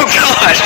Oh gosh!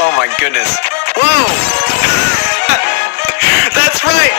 Oh my goodness. Whoa! That's right!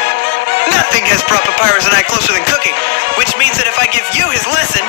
Nothing has brought Papyrus and I closer than cooking, which means that if I give you his lesson,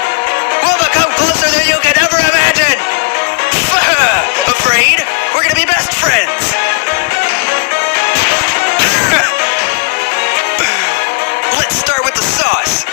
we'll become closer than you can ever imagine! Afraid? We're gonna be best friends! Let's start with the sauce.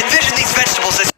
Envision these vegetables as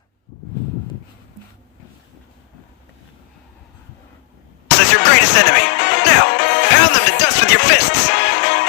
your greatest enemy. Now, pound them to dust with your fists.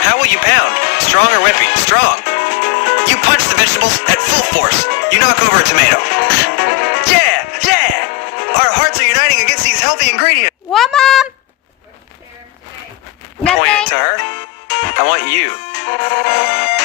How will you pound? Strong or wimpy? Strong. You punch the vegetables at full force. You knock over a tomato. Yeah! Yeah! Our hearts are uniting against these healthy ingredients. What, Mom? Point it to her. I want you.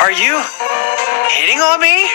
Are you hitting on me?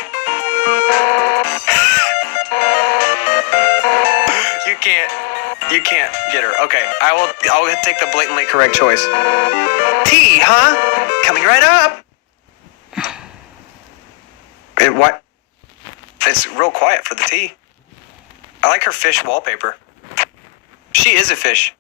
You can't get her. Okay, I'll take the blatantly correct choice. Tea, huh? Coming right up. What? It's real quiet for the tea. I like her fish wallpaper. She is a fish.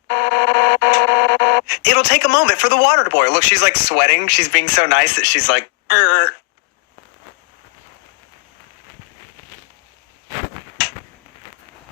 It'll take a moment for the water to boil. Look, she's like sweating. She's being so nice that she's like, Urgh.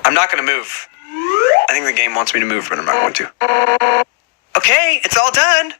I'm not going to move. I think the game wants me to move, but I'm not going to. Okay, it's all done.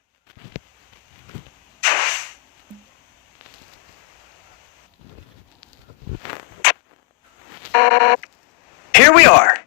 Here we are.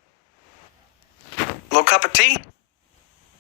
Little cup of tea.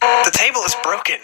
The table is broken.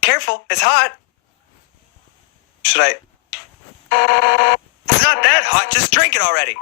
Careful, it's hot. Should I? It's not that hot, just drink it already.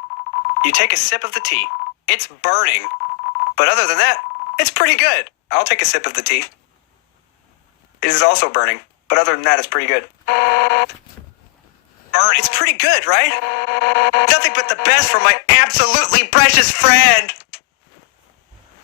You take a sip of the tea. It's burning. But other than that, it's pretty good. I'll take a sip of the tea. It is also burning, but other than that, it's pretty good. It's pretty good, right? Nothing but the best from my absolutely precious friend.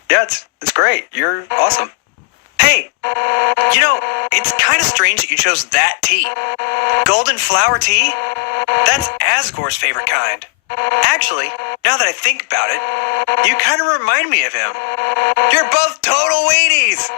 Yeah, it's great. You're awesome. Hey, you know, it's kind of strange that you chose that tea. Golden flower tea? That's Asgore's favorite kind. Actually, now that I think about it, you kind of remind me of him. You're both total weenies!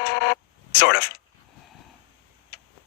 Sort of.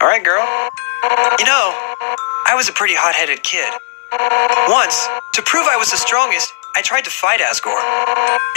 Alright, girl. You know, I was a pretty hot-headed kid. Once, to prove I was the strongest, I tried to fight Asgore.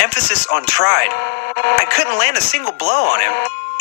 Emphasis on tried. I couldn't land a single blow on him.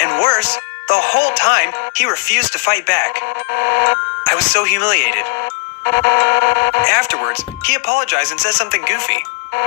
And worse, the whole time, he refused to fight back. I was so humiliated. Afterwards, he apologized and said something goofy.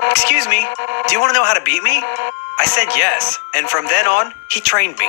Excuse me, do you want to know how to beat me? I said yes, and from then on, he trained me.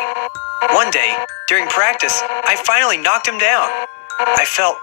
One day, during practice, I finally knocked him down. I felt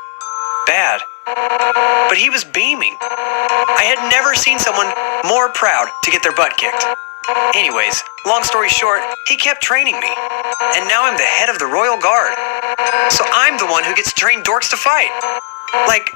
bad, but he was beaming. I had never seen someone more proud to get their butt kicked. Anyways, long story short, he kept training me, and now I'm the head of the Royal Guard. So I'm the one who gets to train dorks to fight. Like,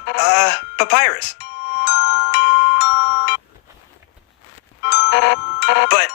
Papyrus. But,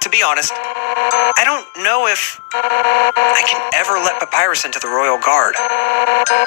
to be honest, I don't know if I can ever let Papyrus into the Royal Guard.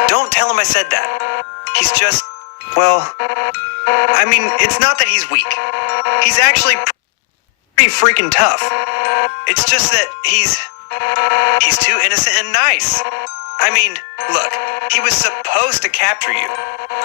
Don't tell him I said that. He's just, well, I mean, it's not that he's weak. He's actually pretty freaking tough. It's just that he's too innocent and nice. I mean, look, he was supposed to capture you,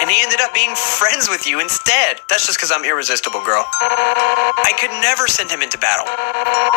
and he ended up being friends with you instead. That's just because I'm irresistible, girl. I could never send him into battle.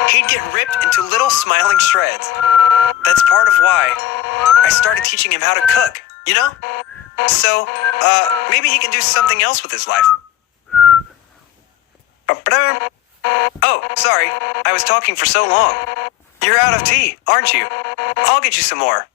He'd get ripped into little smiling shreds. That's part of why I started teaching him how to cook, you know? So, maybe he can do something else with his life. Oh, sorry. I was talking for so long. You're out of tea, aren't you? I'll get you some more.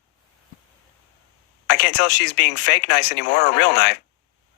I can't tell if she's being fake nice anymore or real knife.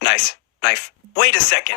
Knife. Wait a second.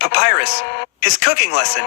Papyrus, his cooking lesson.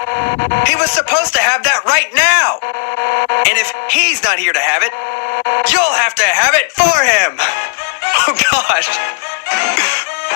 He was supposed to have that right now. And if he's not here to have it, you'll have to have it for him. Oh gosh.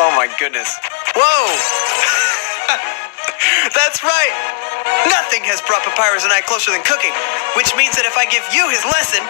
Oh my goodness. Whoa. That's right. Nothing has brought Papyrus and I closer than cooking, which means that if I give you his lesson,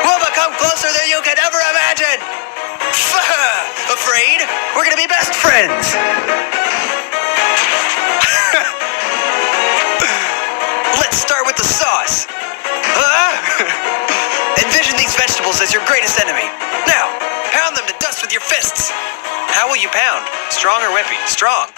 we'll become closer than you could ever imagine. Afraid? We're gonna be best friends. Let's start with the sauce. Envision these vegetables as your greatest enemy. Now, pound them to dust with your fists. How will you pound? Strong or wimpy? Strong.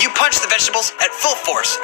You punch the vegetables at full force.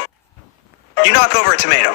You knock over a tomato.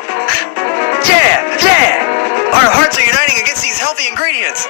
Yeah! Yeah! Our hearts are uniting against these healthy ingredients.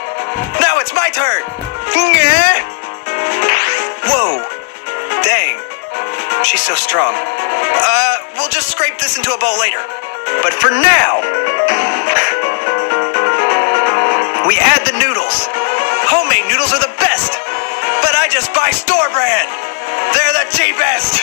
Now it's my turn. Yeah! Whoa. Dang. She's so strong. We'll just scrape this into a bowl later. But for now, we add the noodles. Homemade noodles are the best. But I just buy store brand. They're the cheapest.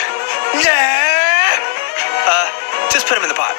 Yeah! Just put them in the pot.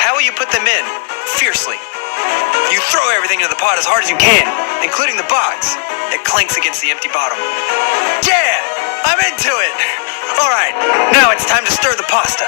How will you put them in? Fiercely. You throw everything into the pot as hard as you can, including the box. It clanks against the empty bottom. Yeah! I'm into it! Alright, now it's time to stir the pasta.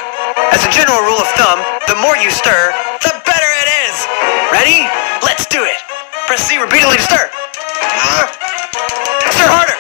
As a general rule of thumb, the more you stir, the better it is! Ready? Let's do it! Press Z repeatedly to stir. Stir harder!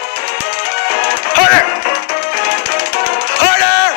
Harder! Harder!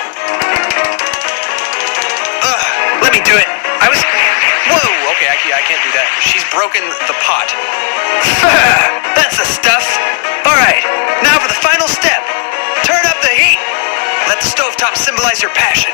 Let me do it. Whoa, okay, I can't do that. She's broken the pot. That's the stuff. Alright, now for the final step. Turn up the heat. Let the stovetop symbolize your passion.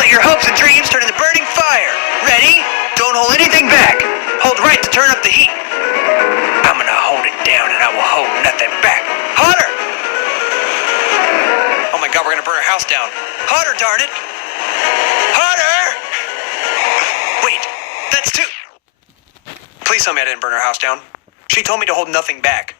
Let your hopes and dreams turn into burning fire. Ready? Don't hold anything back. Hold right to turn up the heat. I'm gonna hold it down and I will hold nothing back. Hotter! Oh my god, we're gonna burn our house down. Hotter, darn it! Hotter! Wait, that's too... Please tell me I didn't burn her house down. She told me to hold nothing back.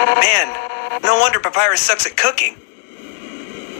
Man, no wonder Papyrus sucks at cooking.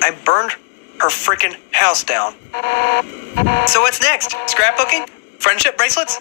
I burned her frickin' house down. So what's next? Scrapbooking? Friendship bracelets?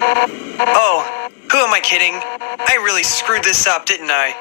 Oh, who am I kidding? I really screwed this up, didn't I?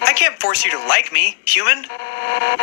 I can't force you to like me, human.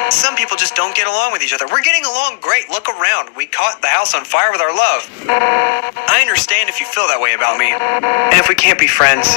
Some people just don't get along with each other. We're getting along great. Look around. We caught the house on fire with our love. I understand if you feel that way about me. And if we can't be friends,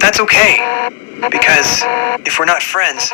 that's okay. Because if we're not friends,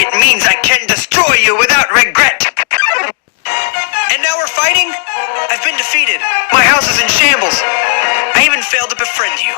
it means I can destroy you without regret. And now we're fighting? I've been defeated. My house is in shambles. I even failed to befriend you.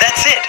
That's it.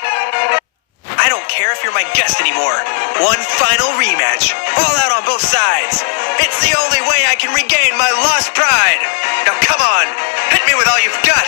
I don't care if you're my guest anymore. One final rematch. All out on both sides. It's the only way I can regain my lost pride. Now come on. Hit me with all you've got.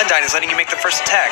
Undyne is letting you make the first attack.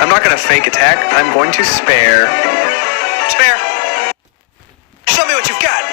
I'm not going to fake attack. I'm going to spare. Spare. Show me what you've got.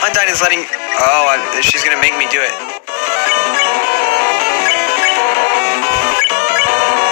Undyne is letting... Oh, she's going to make me do it.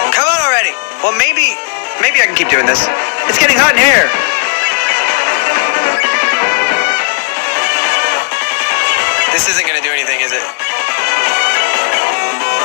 Come on already. Well, maybe I can keep doing this. It's getting hot in here. This isn't going to do anything, is it?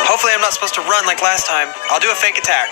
Hopefully I'm not supposed to run like last time. I'll do a fake attack.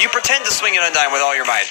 You pretend to swing at Undyne with all your might.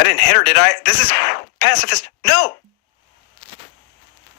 I didn't hit her, did I? This is pacifist. No!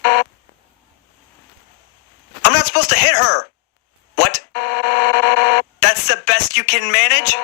I'm not supposed to hit her. What? That's the best you can manage?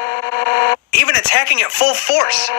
Even attacking at full force.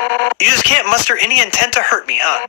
You just can't muster any intent to hurt me, huh?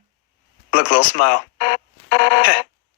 Look, little smile.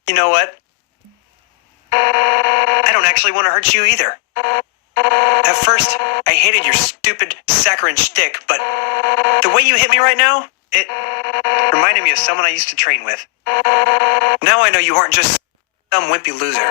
You know what? I don't actually want to hurt you either. At first, I hated your stupid saccharine shtick, but the way you hit me right now, it reminded me of someone I used to train with. Now I know you aren't just some wimpy loser.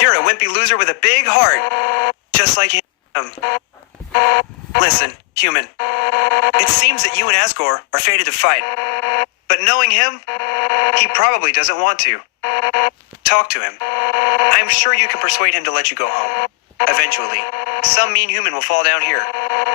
You're a wimpy loser with a big heart, just like him. Listen, human, it seems that you and Asgore are fated to fight, but knowing him, he probably doesn't want to. Talk to him. I'm sure you can persuade him to let you go home. Eventually, some mean human will fall down here,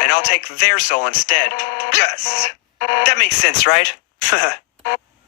and I'll take their soul instead. Yes! That makes sense, right?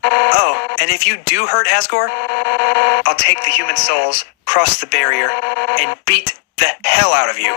Oh, and if you do hurt Asgore, I'll take the human souls, cross the barrier, and beat the hell out of you.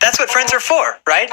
That's what friends are for, right?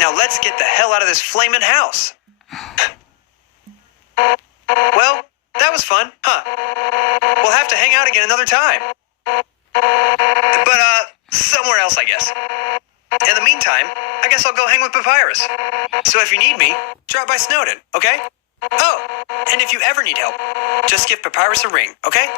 Now let's get the hell out of this flamin' house. Well, that was fun, huh? We'll have to hang out again another time. But, somewhere else, I guess. In the meantime, I guess I'll go hang with Papyrus. So if you need me, drop by Snowden, okay? Oh, and if you ever need help, just give Papyrus a ring, okay?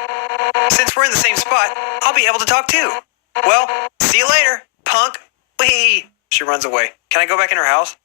Since we're in the same spot, I'll be able to talk too. Well, see you later, punk. Whee! She runs away. Can I go back in her house?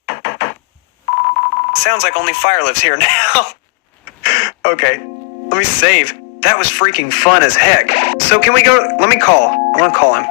Sounds like only Fire lives here now. Okay, let me save. That was freaking fun as heck. So can we go? Let me call. I want to call him.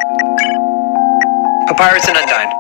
Papyrus and Undyne.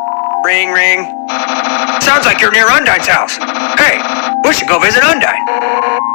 Ring, ring. Sounds like you're near Undyne's house. Hey, we should go visit Undyne.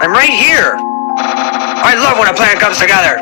I'm right here. I love when a plan comes together.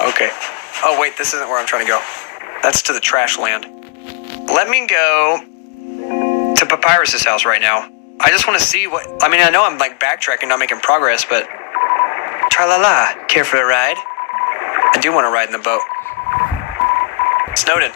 Okay. Oh, wait, this isn't where I'm trying to go. That's to the trash land. Let me go to Papyrus's house right now. I just want to see what... I mean, I know I'm, like, backtracking, not making progress, but... Tra-la-la. Care for a ride? I do want to ride in the boat. Snowden.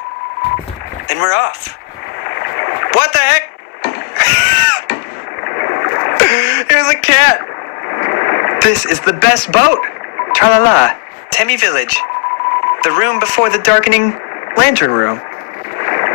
And we're off. What the heck? It was a cat. This is the best boat. Tra-la-la. Temmie Village. The room before the darkening lantern room.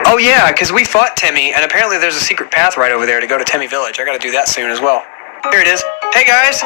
Oh yeah, because we fought Temmie, and apparently there's a secret path right over there to go to Temmie Village. I gotta do that soon as well. Here it is. Hey guys!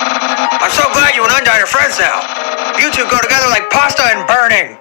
I'm so glad you and Undyne are friends now. You two go together like pasta and burning.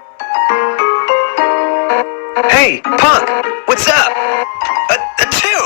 Hey, punk! What's up? A two!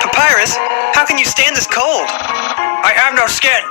Papyrus, how can you stand this cold? I have no skin.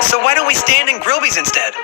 So why don't we stand in Grillby's instead?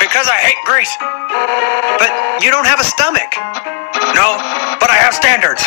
Because I hate grease. But you don't have a stomach. No, but I have standards.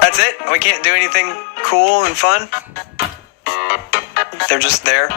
That's it? We can't do anything cool and fun? They're just there?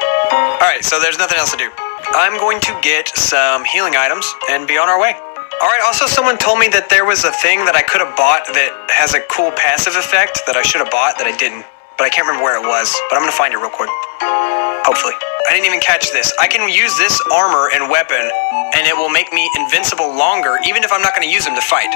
Alright, so there's nothing else to do. I'm going to get some healing items and be on our way. Alright, also someone told me that there was a thing that I could have bought that has a cool passive effect that I should have bought that I didn't. But I can't remember where it was, but I'm going to find it real quick. Hopefully. I didn't even catch this. I can use this armor and weapon, and it will make me invincible longer, even if I'm not going to use them to fight.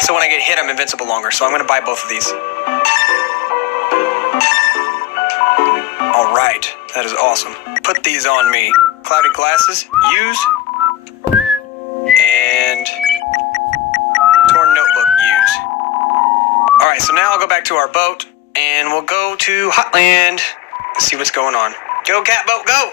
So when I get hit, I'm invincible longer. So I'm going to buy both of these. All right. That is awesome. Put these on me. Clouded glasses. Use. And torn notebook. Use. All right. So now I'll go back to our boat, and we'll go to Hotland. See what's going on. Go, cat boat, go!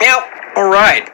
Meow. All right.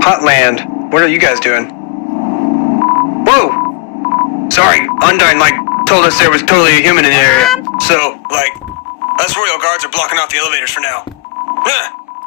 Hotland. What are you guys doing? Whoa! Sorry, Undyne, told us there was totally a human in the area. So, us royal guards are blocking off the elevators for now.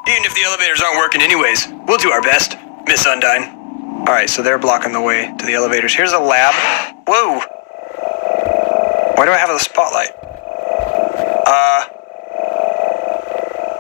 Even if the elevators aren't working anyways, we'll do our best, Miss Undyne. All right, so they're blocking the way to the elevators. Here's a lab. Whoa! Why do I have a spotlight?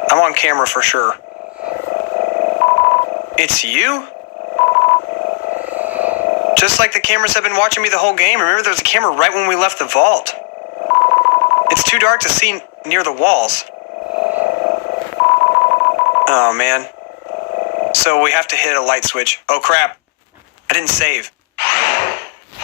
I'm on camera for sure. It's you? Just like the cameras have been watching me the whole game. Remember, there was a camera right when we left the vault. It's too dark to see near the walls. Oh, man. So we have to hit a light switch. Oh, crap. I didn't save.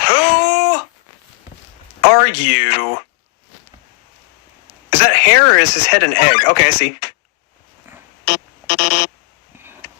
Who are you? Is that hair or is his head an egg? Okay, I see.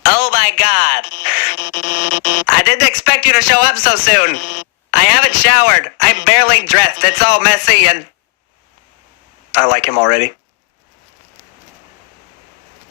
Oh my god. I didn't expect you to show up so soon. I haven't showered. I'm barely dressed. It's all messy and... I like him already.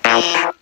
Hiya.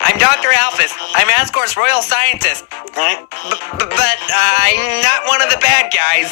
I'm Dr. Alphys. I'm Asgor's royal scientist. But I'm not one of the bad guys.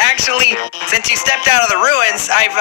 Actually, since you stepped out of the ruins, I've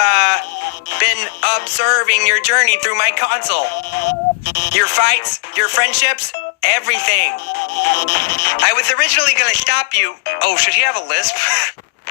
been observing your journey through my console. Your fights, your friendships, everything. I was originally gonna stop you. Oh, should he have a lisp?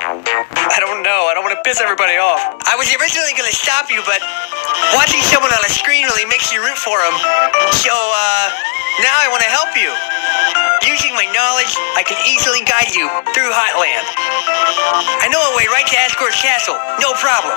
I don't know. I don't want to piss everybody off. I was originally gonna stop you, but watching someone on a screen really makes you root for them. So, now I want to help you. Using my knowledge, I can easily guide you through Hotland. I know a way right to Asgor's castle. No problem.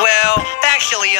Well, actually,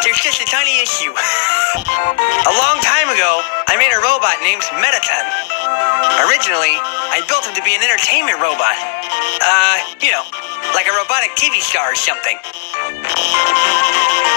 there's just a tiny issue. A long time ago, I made a robot named Mettaton. Originally, I built him to be an entertainment robot. like a robotic TV star or something.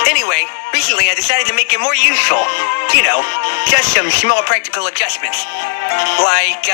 Anyway, recently I decided to make it more useful. You know, just some small practical adjustments. Like,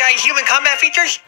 anti-human combat features?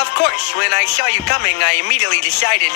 Of course, when I saw you coming, I immediately decided...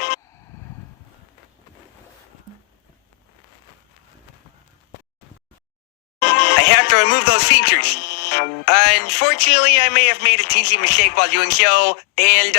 I have to remove those features. Unfortunately, I may have made a teensy mistake while doing so, and,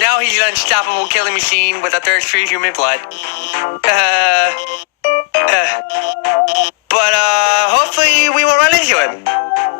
now he's an unstoppable killing machine with a thirst for human blood. But, hopefully we won't run into him.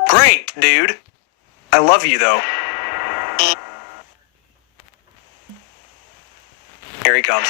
Great, dude. I love you, though. Here he comes.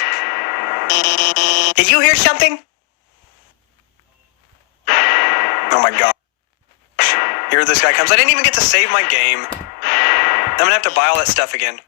Did you hear something? Oh my god. Here this guy comes. I didn't even get to save my game. I'm gonna have to buy all that stuff again.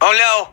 Oh no.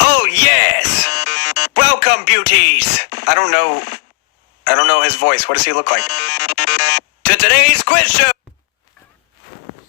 Oh yes! Welcome, beauties! I don't know his voice. What does he look like? To today's quiz show!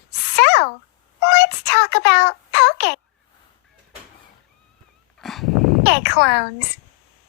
So, let's talk about clones.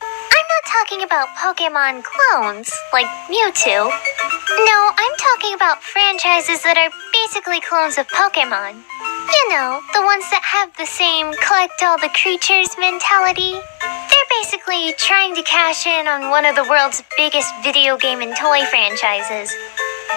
I'm not talking about Pokemon clones, like Mewtwo. No, I'm talking about franchises that are basically clones of Pokemon. You know, the ones that have the same collect all the creatures mentality. They're basically trying to cash in on one of the world's biggest video game and toy franchises.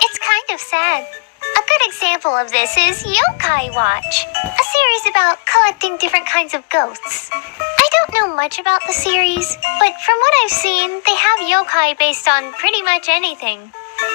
It's kind of sad. A good example of this is Yokai Watch, a series about collecting different kinds of ghosts. I don't know much about the series, but from what I've seen, they have yokai based on pretty much anything.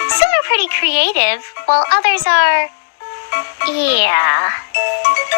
Some are pretty creative, while others are... yeah.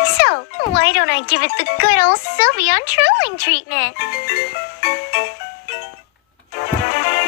So, why don't I give it the good old Sylveon trolling treatment?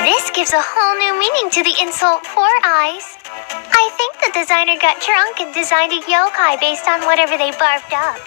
This gives a whole new meaning to the insult 4 eyes. I think the designer got drunk and designed a yokai based on whatever they barfed up.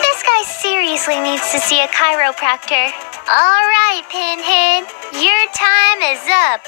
This guy seriously needs to see a chiropractor. All right, Pinhead, your time is up.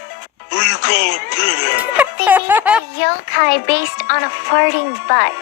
Who you calling Pinhead? They made a yokai based on a farting butt.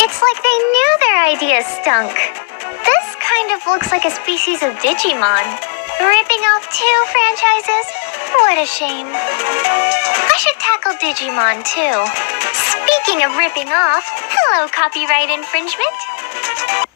It's like they knew their idea stunk. This kind of looks like a species of Digimon. Ripping off 2 franchises? What a shame. I should tackle Digimon too. Speaking of ripping off, hello copyright infringement.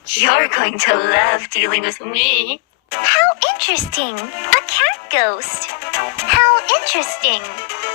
You're going to love dealing with me. How interesting. A cat ghost. How interesting.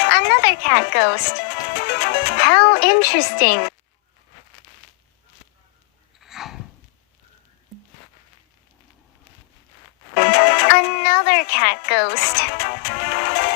Another cat ghost. How interesting. Another cat ghost.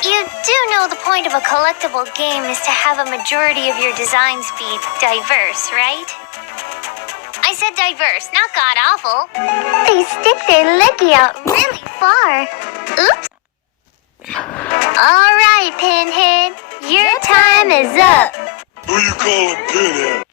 You do know the point of a collectible game is to have a majority of your designs be diverse, right? I said diverse, not god-awful. They stick their leggy out really far. Oops. All right, Pinhead. Your time is up. Who you calling Pinhead?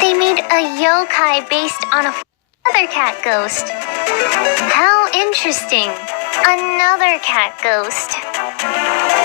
They made a yokai based on another cat ghost. How interesting. Another cat ghost.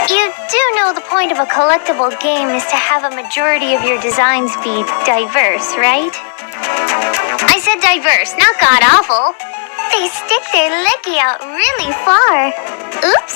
You do know the point of a collectible game is to have a majority of your designs be diverse, right? I said diverse, not god-awful. They stick their leggy out really far. Oops.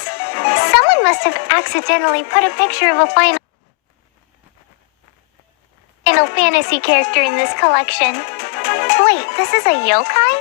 Someone must have accidentally put a picture of a Final Fantasy character in this collection. Wait, this is a yokai?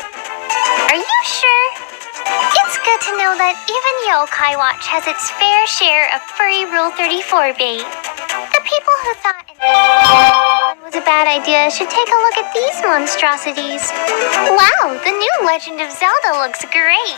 Are you sure? It's good to know that even Yokai Watch has its fair share of furry Rule 34 bait. The people who thought it was a bad idea should take a look at these monstrosities. Wow, the new Legend of Zelda looks great.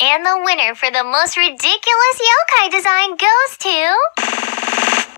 And the winner for the most ridiculous yokai design goes to...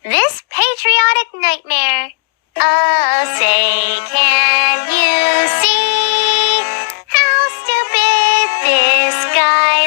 this patriotic nightmare. Oh, say, can you see how stupid this guy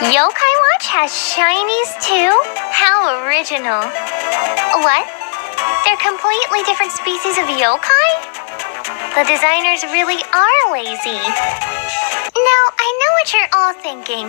Yokai Watch has shinies too? How original. What? They're completely different species of yokai? The designers really are lazy. Now, I know what you're all thinking.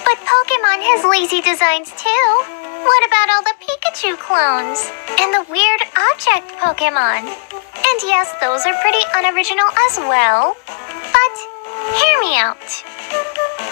But Pokemon has lazy designs too. What about all the Pikachu clones? And the weird object Pokemon? And yes, those are pretty unoriginal as well. But, hear me out.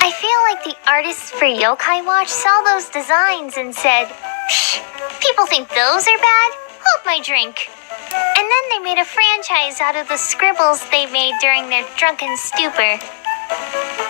I feel like the artists for Yokai Watch saw those designs and said, "Psh, people think those are bad? Hold my drink." And then they made a franchise out of the scribbles they made during their drunken stupor.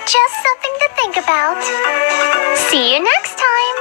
Just something to think about. See you next time.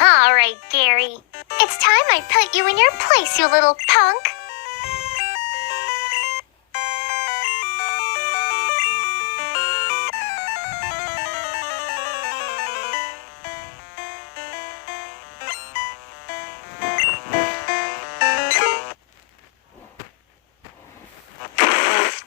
All right, Gary. It's time I put you in your place, you little punk.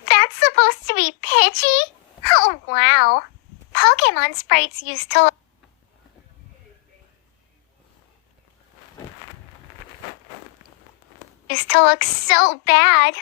That's supposed to be Pidgey? Oh, wow. Pokemon sprites used to look so bad.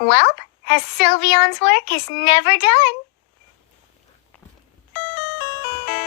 Welp, as Sylveon's work is never done.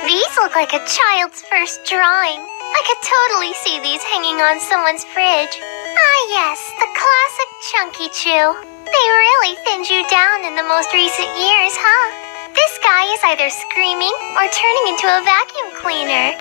These look like a child's first drawing. I could totally see these hanging on someone's fridge. Ah yes, the classic Chunky Chew. They really thinned you down in the most recent years, huh? This guy is either screaming or turning into a vacuum cleaner.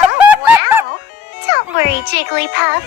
Oh, wow. Don't worry, Jigglypuff.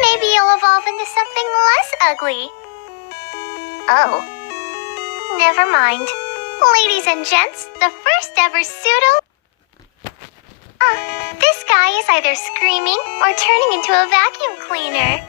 Maybe you'll evolve into something less ugly. Oh. Never mind. Ladies and gents, the first ever pseudo... this guy is either screaming or turning into a vacuum cleaner.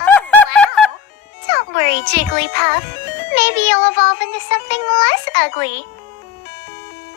Oh, wow. Don't worry, Jigglypuff. Maybe you'll evolve into something less ugly.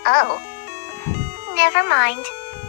Oh. Never mind.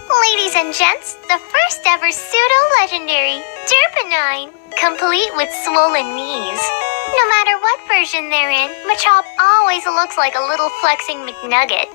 Ladies and gents, the first ever pseudo-legendary Derpanine, complete with swollen knees. No matter what version they're in, Machop always looks like a little flexing McNugget.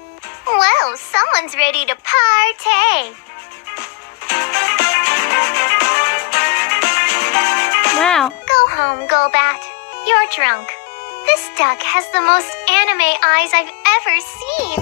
Whoa, someone's ready to partay. Wow. Go home, Golbat. You're drunk. This duck has the most anime eyes I've ever seen.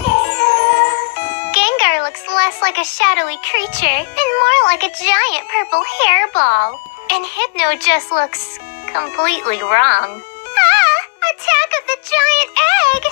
Gengar looks less like a shadowy creature and more like a giant purple hairball. And Hypno just looks completely wrong. Ah! Attack of the giant egg!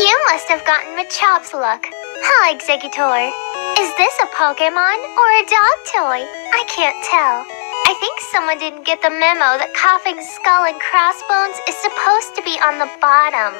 You must have gotten Machop's look. Huh, Exeggutor? Is this a Pokemon or a dog toy? I can't tell. I think someone didn't get the memo that Coughing's skull and crossbones is supposed to be on the bottom.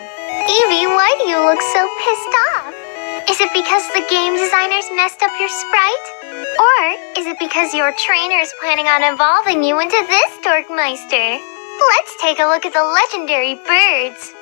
Eevee, why do you look so pissed off? Is it because the game designers messed up your sprite? Or is it because your trainer is planning on evolving you into this Dorkmeister? Let's take a look at the legendary birds.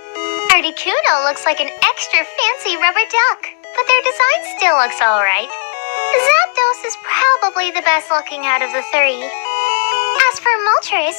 Articuno looks like an extra fancy rubber duck, but their design still looks alright. Zapdos is probably the best looking out of the three. As for Moltres,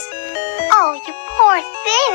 oh, you poor thing.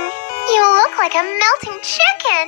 You look like a melting chicken.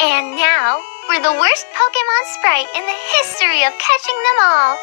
And now, we're the worst Pokemon sprite in the history of catching them all.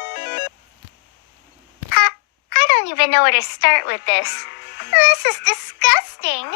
I don't even know where to start with this. This is disgusting.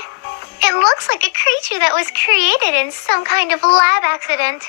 It looks like a creature that was created in some kind of lab accident.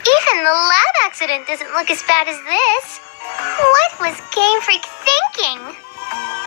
Even the lab accident doesn't look as bad as this. What was Game Freak thinking?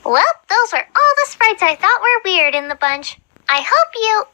Well, those were all the sprites I thought were weird in the bunch. I hope you...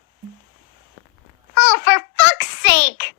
Oh, for fuck's sake!